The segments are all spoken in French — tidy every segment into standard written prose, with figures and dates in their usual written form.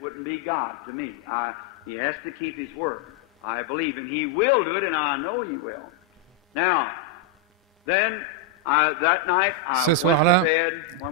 wouldn't be God to me. He has to keep His word. I believe, and He will do it, and I know He will. Now, then, that night, Ce soir-là,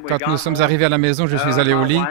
quand nous sommes arrivés à la maison, je suis allé au lit.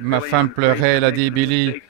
Ma femme pleurait, elle a dit, « Billy,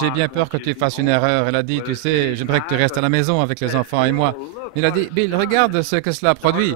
j'ai bien peur que tu fasses une erreur. » Elle a dit, « Tu sais, j'aimerais que tu restes à la maison avec les enfants et moi. » Il a dit, « Bill, regarde ce que cela a produit.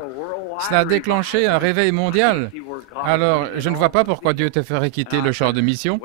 Cela a déclenché un réveil mondial. Alors, je ne vois pas pourquoi Dieu te ferait quitter le champ de mission. »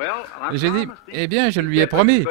Et j'ai dit, « Eh bien, je lui ai promis. »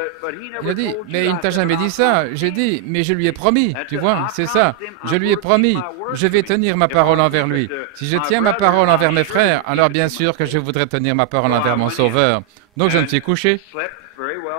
Il a dit, « Mais il ne t'a jamais dit ça. » J'ai dit, « Mais je lui ai promis. » Tu vois, c'est ça. Je lui ai promis. Je vais tenir ma parole envers lui. Si je tiens ma parole envers mes frères, alors bien sûr que je voudrais tenir ma parole envers mon Sauveur. Donc, je me suis couché.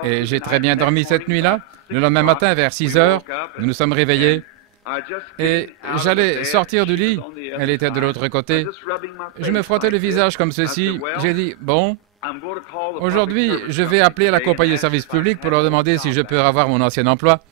Et j'ai très bien dormi cette nuit-là. Le lendemain matin, vers 6 heures, nous nous sommes réveillés. Et j'allais sortir du lit. Elle était de l'autre côté. Je me frottais le visage comme ceci. J'ai dit, bon, aujourd'hui, je vais appeler à la compagnie de service public pour leur demander si je peux avoir mon ancien emploi.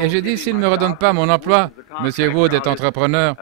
Et j'ai dit, s'ils ne me redonnent pas mon emploi, M. Wood est entrepreneur,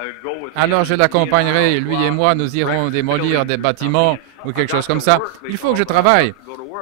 alors je l'accompagnerai, lui et moi, nous irons démolir des bâtiments ou quelque chose comme ça. Il faut que je travaille.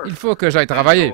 Il faut que j'aille travailler.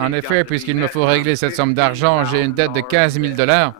En effet, puisqu'il me faut régler cette somme d'argent, j'ai une dette de 15 000 $.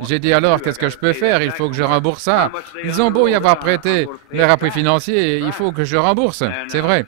J'ai dit alors, qu'est-ce que je peux faire? Il faut que je rembourse ça. Ils ont beau y avoir prêté leur appui financier, il faut que je rembourse. C'est vrai.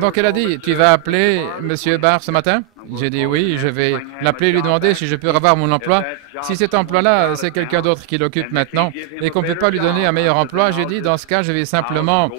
Donc elle a dit, tu vas appeler M. Barr ce matin? J'ai dit oui, je vais l'appeler et lui demander si je peux revoir mon emploi. Si cet emploi-là, c'est quelqu'un d'autre qui l'occupe maintenant et qu'on ne peut pas lui donner un meilleur emploi, j'ai dit, dans ce cas, je vais simplement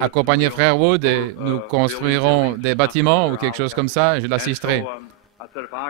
accompagner Frère Wood et nous construirons des bâtiments ou quelque chose comme ça et je l'assisterai.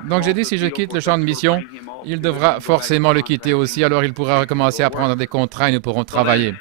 Donc j'ai dit, si je quitte le champ de mission, il devra forcément le quitter aussi, alors il pourra recommencer à prendre des contrats et nous pourrons travailler.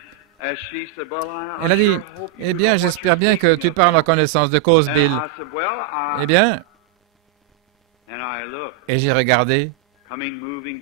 Elle a dit, « Eh bien, j'espère bien que tu parles en connaissance de cause, Bill. » Eh bien, et j'ai regardé,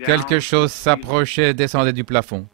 quelque chose s'approchait, descendait du plafond.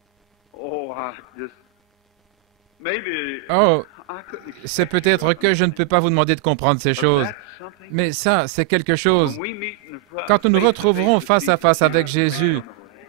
Oh, c'est peut-être que je ne peux pas vous demander de comprendre ces choses, mais ça, c'est quelque chose. Quand nous nous retrouverons face à face avec Jésus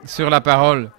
sur la parole,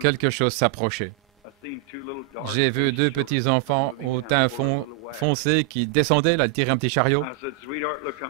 quelque chose s'approchait. J'ai vu deux petits enfants au teint foncé qui descendaient, là, ils tiraient un petit chariot.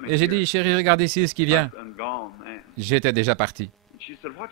Et j'ai dit, chérie, regarde ici ce qui vient. J'étais déjà parti.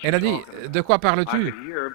Elle a dit, de quoi parles-tu?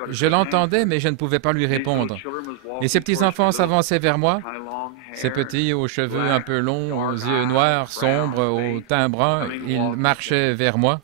Je l'entendais, mais je ne pouvais pas lui répondre. Et ces petits-enfants s'avançaient vers moi, ces petits aux cheveux un peu longs, aux yeux noirs, sombres, au teint brun, ils marchaient vers moi.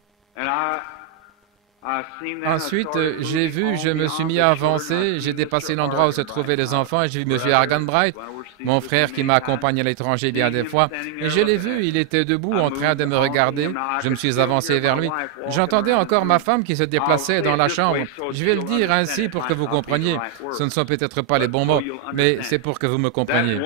Ensuite, j'ai vu, je me suis mis à avancer, j'ai dépassé l'endroit où se trouvaient les enfants et j'ai vu M. Arganbright, mon frère qui m'a accompagné à l'étranger bien des fois, et je l'ai vu, il était debout en train de me regarder, je me suis avancé vers lui. J'entendais encore ma femme qui se déplaçait dans la chambre. Je vais le dire ainsi pour que vous compreniez. Ce ne sont peut-être pas les bons mots, mais c'est pour que vous me compreniez.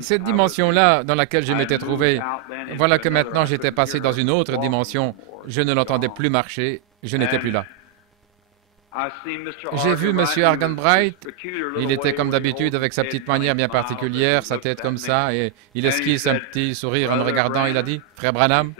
Cette dimension-là dans laquelle je m'étais trouvé, voilà que maintenant j'étais passé dans une autre dimension. Je ne l'entendais plus marcher. Je n'étais plus là. J'ai vu M. Arganbright, il était comme d'habitude avec sa petite manière bien particulière, sa tête comme ça, et il esquisse un petit sourire en me regardant, il a dit, « Frère Branham,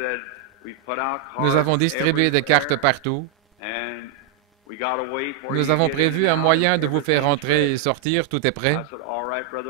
nous avons distribué des cartes partout, nous avons prévu un moyen de vous faire entrer et sortir, tout est prêt. »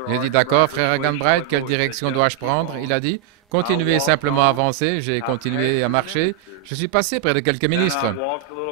J'ai dit, « D'accord, frère Arganbright, quelle direction dois-je prendre ?» Il a dit, « Continuez simplement à avancer. » J'ai continué à marcher. Je suis passé près de quelques ministres.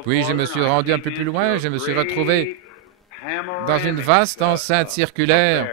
Puis je me suis rendu un peu plus loin, je me suis retrouvé dans une vaste enceinte circulaire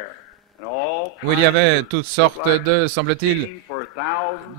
où il y avait toutes sortes de, semble-t-il,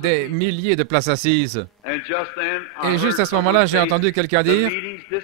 des milliers de places assises. Et juste à ce moment-là, j'ai entendu quelqu'un dire,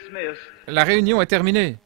« La réunion est terminée. »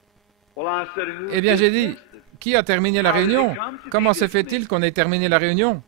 Eh bien, j'ai dit, « Qui a terminé la réunion? Comment se fait-il qu'on ait terminé la réunion? »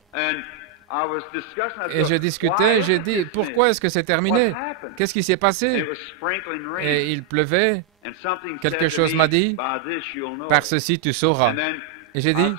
Et je discutais, j'ai dit, pourquoi est-ce que c'est terminé? Qu'est-ce qui s'est passé? Et il pleuvait. Quelque chose m'a dit, par ceci tu sauras. Et j'ai dit,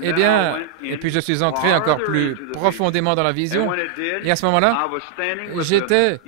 eh bien, et puis je suis entré encore plus profondément dans la vision. Et à ce moment-là, j'étais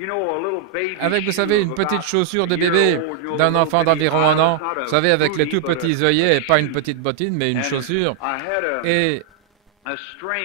avec, vous savez, une petite chaussure de bébé d'un enfant d'environ 1 an. Vous savez, avec les tout petits œillets, pas une petite bottine, mais une chaussure. Et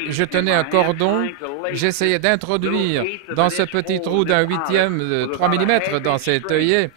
je tenais un cordon, j'essayais d'introduire dans ce petit trou d'un huitième de 3 mm dans cet œillet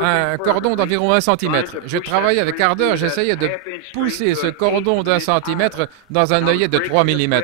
un cordon d'environ 1 cm. Je travaillais avec ardeur, j'essayais de pousser ce cordon d'1 cm dans un œillet de 3 mm.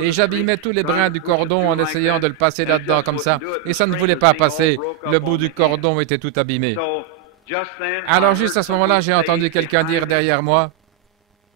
Et j'abîmais tous les brins du cordon en essayant de le passer là-dedans comme ça. Et ça ne voulait pas passer, le bout du cordon était tout abîmé. Alors juste à ce moment-là, j'ai entendu quelqu'un dire derrière moi,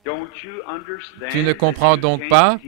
« Tu ne comprends donc pas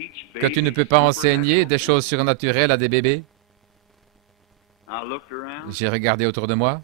que tu ne peux pas enseigner des choses surnaturelles à des bébés ?» J'ai regardé autour de moi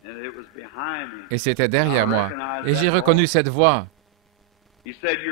et c'était derrière moi. Et j'ai reconnu cette voix.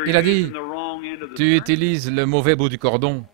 Il a dit, « Tu utilises le mauvais bout du cordon. »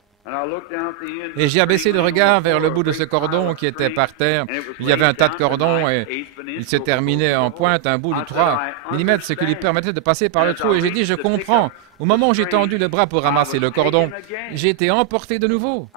Et j'ai abaissé le regard vers le bout de ce cordon qui était par terre. Il y avait un tas de cordons et il se terminait en pointe un bout de 3 mm, ce qui lui permettait de passer par le trou. Et j'ai dit, je comprends. Au moment où j'ai tendu le bras pour ramasser le cordon, j'ai été emporté de nouveau.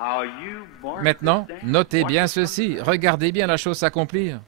Maintenant, notez bien ceci. Regardez bien la chose s'accomplir.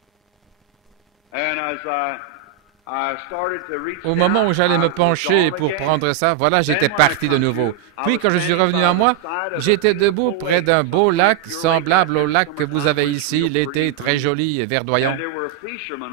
Au moment où j'allais me pencher pour prendre ça, voilà, j'étais parti de nouveau. Puis, quand je suis revenu à moi, j'étais debout près d'un beau lac semblable au lac que vous avez ici, l'été, très joli et verdoyant.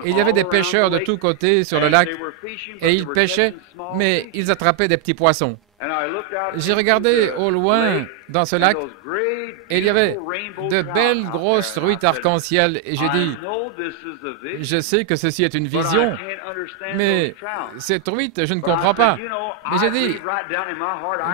Et il y avait des pêcheurs de tous côtés sur le lac, et ils pêchaient, mais ils attrapaient des petits poissons. J'ai regardé au loin dans ce lac, et il y avait de belles grosses truites arc-en-ciel, et j'ai dit, je sais que ceci est une vision, mais ces truites, je ne comprends pas. Mais j'ai dit,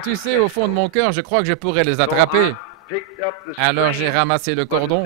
tu sais, au fond de mon cœur, je crois que je pourrais les attraper. Alors j'ai ramassé le cordon,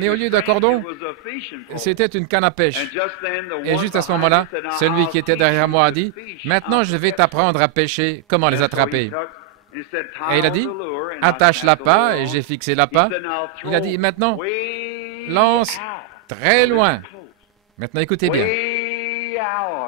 mais au lieu d'un cordon, c'était une canne à pêche. Et juste à ce moment-là, celui qui était derrière moi a dit, « Maintenant, je vais t'apprendre à pêcher, comment les attraper. » Et il a dit, « Attache l'appât, et j'ai fixé l'appât. » Il a dit, « Maintenant, lance très loin. » Maintenant, écoutez bien.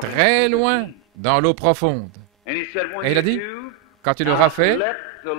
Très loin dans l'eau profonde. Et il a dit, « Quand tu l'auras fait,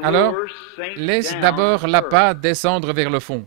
alors, laisse d'abord l'appât descendre vers le fond. »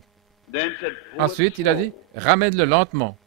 Ensuite, il a dit, « Ramène-le lentement. »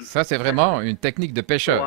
Ça, c'est vraiment une technique de pêcheur.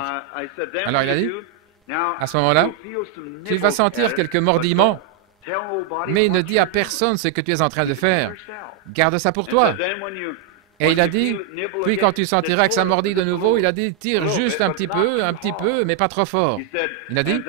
Alors, il a dit, « À ce moment-là, tu vas sentir quelques mordillements, mais ne dis à personne ce que tu es en train de faire. Garde ça pour toi. » Et il a dit, puis quand tu sentiras que ça mordit de nouveau, il a dit, tire juste un petit peu, mais pas trop fort. Il a dit,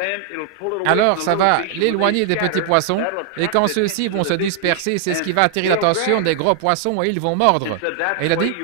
alors ça va l'éloigner des petits poissons, et quand ceux-ci vont se disperser, c'est ce qui va attirer l'attention des gros poissons et ils vont mordre. Et il a dit,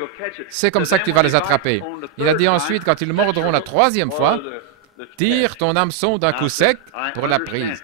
c'est comme ça que tu vas les attraper. Il a dit ensuite, quand ils mordront la 3e fois, tire ton hameçon d'un coup sec pour la prise.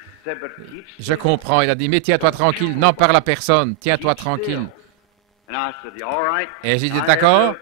Je comprends, il a dit, mais tiens-toi tranquille, n'en parle à personne, tiens-toi tranquille. Et j'ai dit, d'accord,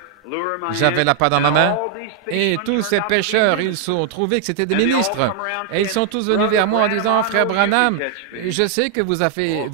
j'avais l'appât dans ma main, et tous ces pêcheurs, ils ont trouvé que c'était des ministres. Et ils sont tous venus vers moi en disant, frère Branham, je sais que vous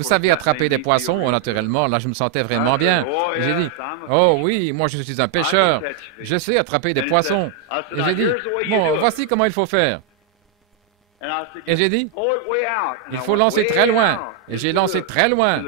savez attraper des poissons, naturellement, là je me sentais vraiment bien. Et j'ai dit, oh oui, moi je suis un pêcheur, je sais attraper des poissons. Et j'ai dit, bon, voici comment il faut faire. Et j'ai dit, il faut lancer très loin. Et j'ai lancé très loin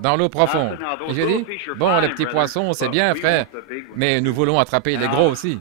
dans l'eau profonde. Et j'ai dit, bon, les petits poissons, c'est bien, frère, mais nous voulons attraper les gros aussi.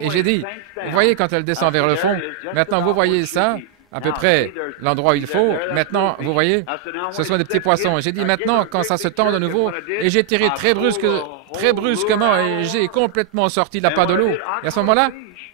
Et j'ai dit, vous voyez quand elle descend vers le fond, maintenant vous voyez ça, à peu près l'endroit où il faut. Maintenant, vous voyez, ce sont des petits poissons. Et j'ai dit, maintenant, quand ça se tend de nouveau, et j'ai tiré très brusquement, et j'ai complètement sorti l'appât de l'eau. Et à ce moment-là,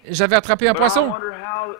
j'avais attrapé un poisson.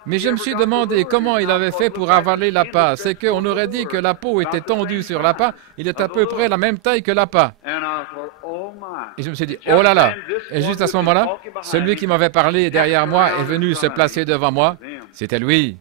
Mais je me suis demandé comment il avait fait pour avaler l'appât. C'est qu'on aurait dit que la peau était tendue sur l'appât. Il est à peu près la même taille que l'appât. Et je me suis dit, oh là là. Et juste à ce moment-là, celui qui m'avait parlé derrière moi est venu se placer devant moi. C'était lui,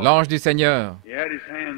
l'ange du Seigneur.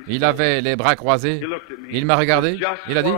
Il avait les bras croisés. Il m'a regardé. Il a dit,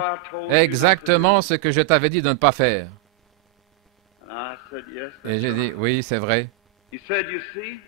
exactement ce que je t'avais dit de ne pas faire. Et j'ai dit, oui, c'est vrai.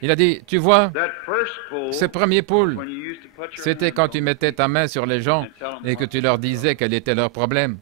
Il a dit, tu vois, ce premier pull, c'était quand tu mettais ta main sur les gens et que tu leur disais quel était leur problème.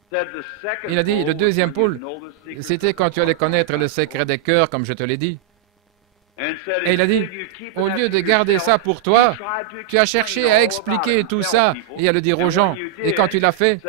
Il a dit, le deuxième pull, c'était quand tu allais connaître le secret des cœurs, comme je te l'ai dit. Et il a dit, au lieu de garder ça pour toi, tu as cherché à expliquer tout ça et à le dire aux gens. Et quand tu l'as fait,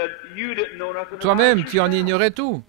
toi-même, tu en ignorais tout.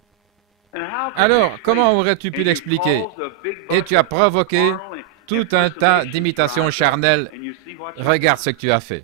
Alors, comment aurais-tu pu l'expliquer? Et tu as provoqué tout un tas d'imitations charnelles. regarde ce que tu as fait.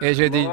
Et j'ai dit,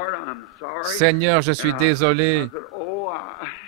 Seigneur, je suis désolé.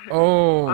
Oh,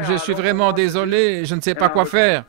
je suis vraiment désolé, je ne sais pas quoi faire.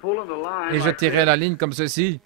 Et je tirais la ligne comme ceci.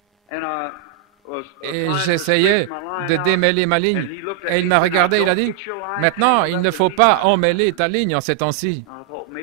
Et j'essayais de démêler ma ligne. Et il m'a regardé, il a dit, maintenant, il ne faut pas emmêler ta ligne en ces temps-ci.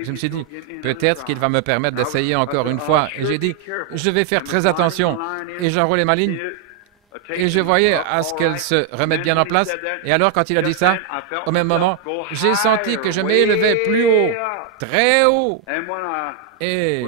Je me suis dit, peut-être qu'il va me permettre d'essayer encore une fois. Et j'ai dit, je vais faire très attention. Et j'enroulais ma ligne. Et je voyais à ce qu'elle se remette bien en place. Et alors, quand il a dit ça, au même moment, j'ai senti que je m'élevais plus haut, très haut. Et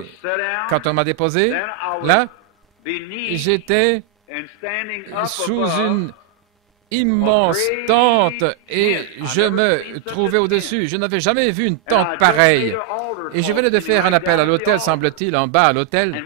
quand on m'a déposé, là, j'étais sous une immense tente et je me trouvais au-dessus. Je n'avais jamais vu une tente pareille. Et je venais de faire un appel à l'hôtel, semble-t-il, en bas à l'hôtel.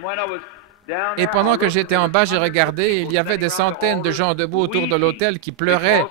Et pendant que j'étais en bas, j'ai regardé et il y avait des centaines de gens debout autour de l'hôtel qui pleuraient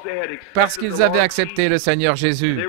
parce qu'ils avaient accepté le Seigneur Jésus.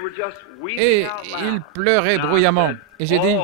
Et ils pleuraient bruyamment. Et j'ai dit,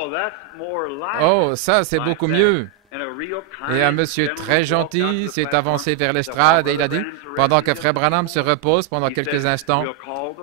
oh, ça c'est beaucoup mieux. Et un monsieur très gentil s'est avancé vers l'estrade et il a dit, pendant que Frère Branham se repose pendant quelques instants,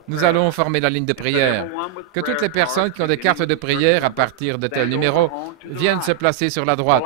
nous allons former la ligne de prière. Que toutes les personnes qui ont des cartes de prière à partir de tel numéro viennent se placer sur la droite.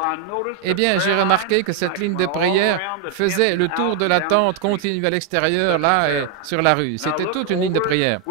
Eh bien, j'ai remarqué que cette ligne de prière faisait le tour de la tente continue à l'extérieur, là, et sur la rue. C'était toute une ligne de prière.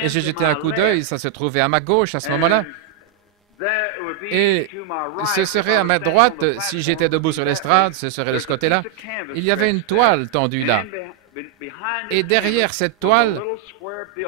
Et j'ai jeté un coup d'œil, ça se trouvait à ma gauche à ce moment-là. Et ce serait à ma droite, si j'étais debout sur l'estrade, ce serait de ce côté-là. Il y avait une toile tendue là. Et derrière cette toile,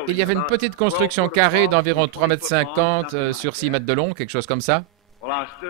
il y avait une petite construction carrée d'environ 3,50 m sur 6 mètres de long, quelque chose comme ça.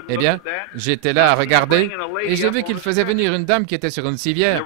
Eh bien, j'étais là à regarder et j'ai vu qu'il faisait venir une dame qui était sur une civière.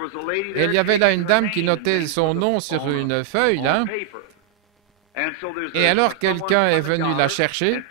Et il y avait là une dame qui notait son nom sur une feuille, là. Et alors quelqu'un est venu la chercher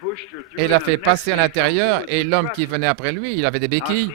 et l'a fait passer à l'intérieur et l'homme qui venait après lui, il avait des béquilles.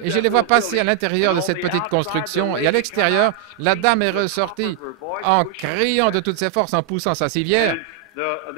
Et je les vois passer à l'intérieur de cette petite construction et à l'extérieur, la dame est ressortie en criant de toutes ses forces, en poussant sa civière.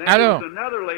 Alors,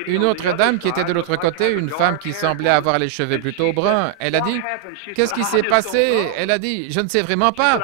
une autre dame qui était de l'autre côté, une femme qui semblait avoir les cheveux plutôt bruns, elle a dit, « Qu'est-ce qui s'est passé ?» Elle a dit, « Je ne sais vraiment pas.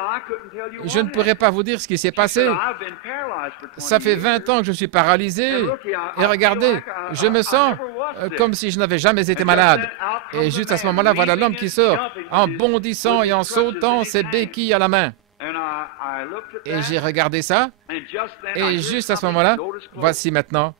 Je ne pourrais pas vous dire ce qui s'est passé. Ça fait 20 ans que je suis paralysé. Et regardez, je me sens comme si je n'avais jamais été malade. » Et juste à ce moment-là, voilà l'homme qui sort, en bondissant et en sautant, ses béquilles à la main. Et j'ai regardé ça, et juste à ce moment-là, voici maintenant,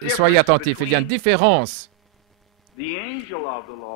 et soyez attentifs, il y a une différence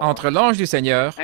entre l'ange du Seigneur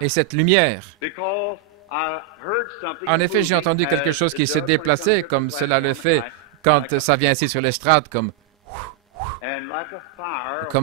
et cette lumière. En effet, j'ai entendu quelque chose qui se déplaçait, comme cela le fait quand ça vient ici sur l'estrade, comme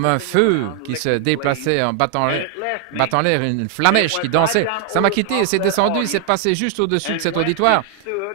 un feu qui se déplaçait en battant l'air, une flamèche qui dansait. Ça m'a quitté et c'est descendu, c'est passé juste au-dessus de cet auditoire.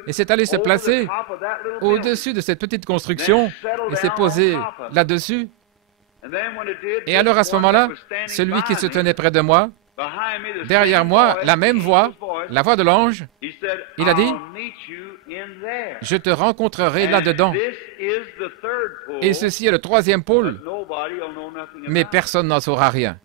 Et c'est allé se placer au-dessus de cette petite construction et s'est posé là-dessus. Et alors à ce moment-là, celui qui se tenait près de moi, derrière moi, la même voix, la voix de l'ange, il a dit, « Je te rencontrerai là-dedans. » Et ceci est le troisième pôle, mais personne n'en saura rien.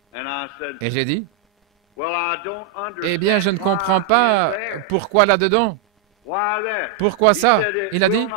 Et j'ai dit, « Eh bien, je ne comprends pas pourquoi là-dedans. Pourquoi ça? » Il a dit,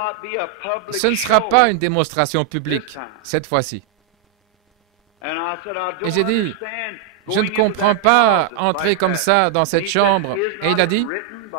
« Ce ne sera pas une démonstration publique cette fois-ci. » Et j'ai dit, « Je ne comprends pas entrer comme ça dans cette chambre. » Et il a dit,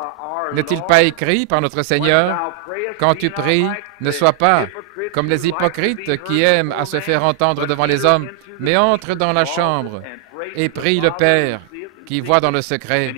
« N'est-il pas écrit par notre Seigneur, quand tu pries, ne sois pas comme les hypocrites qui aiment à se faire entendre devant les hommes, mais entre dans la chambre et prie le Père qui voit dans le secret.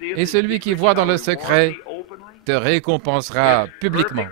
Et celui qui voit dans le secret te récompensera publiquement. »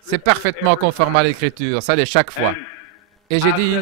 C'est parfaitement conforme à l'Écriture, ça l'est chaque fois. Et j'ai dit,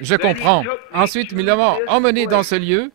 je comprends. Ensuite, il m'a emmené dans ce lieu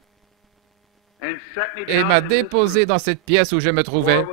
et m'a déposé dans cette pièce où je me trouvais.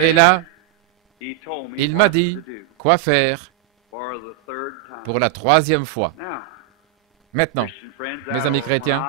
Et là, il m'a dit quoi faire pour la troisième fois. Maintenant, mes amis chrétiens,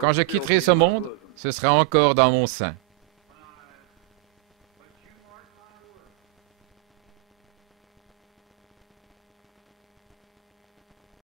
quand je quitterai ce monde, ce sera encore dans mon sein.